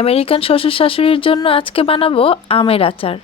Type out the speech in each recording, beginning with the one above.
American শ্বশুর শাশুড়ির জন্য আজকে বানাবো আমের আচার।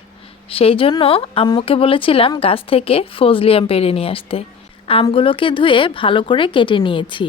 সেই জন্য আম্মুকে বলেছিলাম গাছ থেকে ফজলি আম পেড়ে নিয়ে আসতে। আমগুলোকে ধুয়ে ভালো করে কেটে নিয়েছি।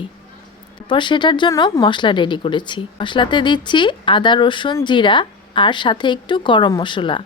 তারপর সেটার জন্য মশলা রেডি করেছি। মশলাতে দিচ্ছি আদা, রসুন, জিরা আর সাথে একটু গরম মশলা।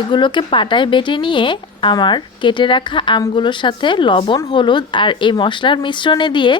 এগুলোকে পাটায় বেটে নিয়ে আমার কেটে রাখা আমগুলোর সাথে লবণ, হলুদ আর এই মশলার মিশ্রণে দিয়ে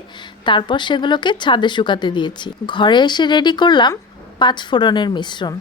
তারপর সেগুলোকে ছাদে শুকাতে দিয়েছি। ঘরে এসে রেডি করলাম 5 ফোড়নের মিশ্রণ।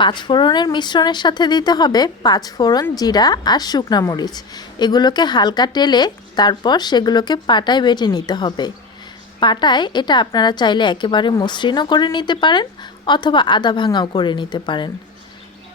5 ফোড়নের মিশ্রণের সাথে দিতে হবে 5 ফোড়ন, জিরা আর শুকনা মরিচ। এগুলোকে হালকা টেলে তারপর সেগুলোকে পাটায় বেটে নিতে হবে। পাটায় এটা আপনারা চাইলে একেবারে মসৃণও করে নিতে পারেন অথবা আধা ভাঙাও করে নিতে পারেন।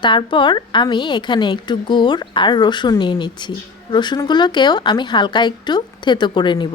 তারপর আমি এখানে একটু গুড় আর রসুন নিয়ে নিচ্ছি। রসুনগুলোকেও আমি হালকা একটু থেতো করে নিব।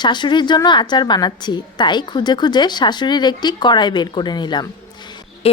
শাশুড়ির জন্য আচার বানাচ্ছি, তাই খুঁজে খুঁজে শাশুড়ির একটি কড়াই বের করে নিলাম।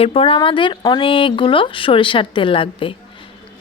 এরপর আমাদের অনেকগুলো সরিষার তেল লাগবে।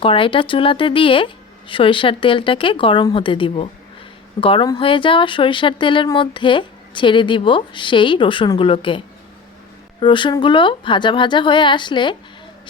কড়াইটা চুলাতে দিয়ে সরিষার তেলটাকে গরম হতে দিব। গরম হয়ে যাওয়া সরিষার তেলের মধ্যে ছেড়ে দিব সেই রসুনগুলোকে। রসুনগুলো ভাজা ভাজা হয়ে আসলে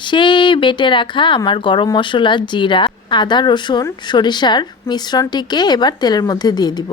সেই বেটে রাখা আমার গরম মশলা, জিরা, আদা, রসুন, সরিষার মিশ্রণটিকে এবার তেলের মধ্যে দিয়ে দিব।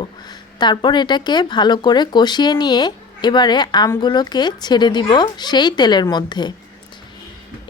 তারপর এটাকে ভালো করে কষিয়ে নিয়ে এবারে আমগুলোকে ছেড়ে দিব সেই তেলের মধ্যে।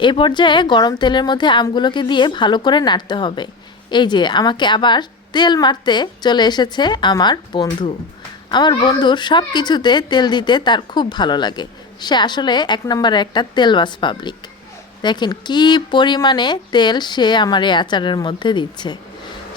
এই পর্যায়ে গরম তেলের মধ্যে আমগুলোকে দিয়ে ভালো করে নাড়তে হবে। এই যে আমাকে আবার তেল মারতে চলে এসেছে আমার বন্ধু। আমার বন্ধুর সব কিছুতে তেল দিতে তার খুব ভালো লাগে। সে আসলে 1 নম্বরে একটা তেলবাজ পাবলিক। দেখেন কি পরিমাণে তেল সে আমার এই আচারের মধ্যে দিচ্ছে।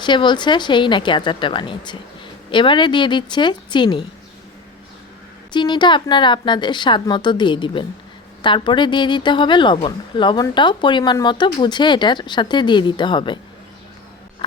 সে বলছে সেই নাকি আচারটা বানিয়েছে। এবারে দিয়ে দিচ্ছে চিনি। চিনিটা আপনারা আপনাদের স্বাদ মতো দিয়ে দিবেন। তারপরে দিয়ে দিতে হবে লবণ। লবণটাও পরিমাণ মতো বুঝে এটার সাথে দিয়ে দিতে হবে।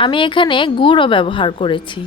আমি এখানে গুড়ও ব্যবহার করেছি।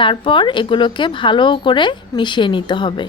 তারপর এগুলোকে ভালো করে মিশিয়ে নিতে হবে।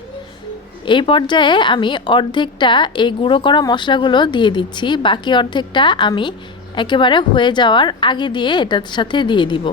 এই পর্যায়ে আমি অর্ধেকটা এই গুঁড়ো করা মশলাগুলো দিয়ে দিচ্ছি, বাকি অর্ধেকটা আমি একেবারে হয়ে যাওয়ার আগে দিয়ে এটার সাথে দিয়ে দিব।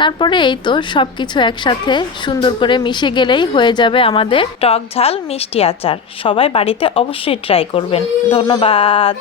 তারপরে এই তো সব কিছু একসাথে সুন্দর করে মিশে গেলেই হয়ে যাবে আমাদের টক ঝাল মিষ্টি আচার। সবাই বাড়িতে অবশ্যই ট্রাই করবেন। ধন্যবাদ।